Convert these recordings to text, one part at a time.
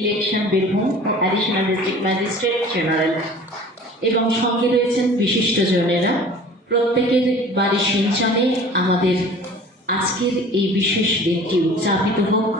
Election Birbhum additional district magistrate general এবং সঙ্গে রয়েছেন বিশিষ্টজনেরা। প্রত্যেকের বাড়ির সিঞ্চনে আমাদের আজকের এই বিশেষ দিনটি উদযাপিত হোক।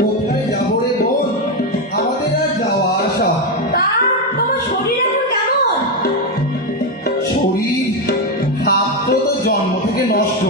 কোথায় যাবো রে বোন? আমাদের আর যাওয়া আসা। শরীর হাত তো জন্ম থেকে নষ্ট,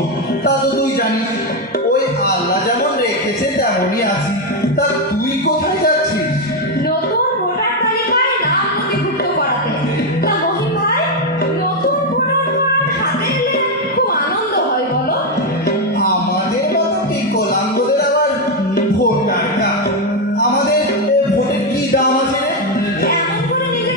তা তো তুই জানিস। ওই আল্লাহ যেমন রেখেছে তেমনই আছি। তা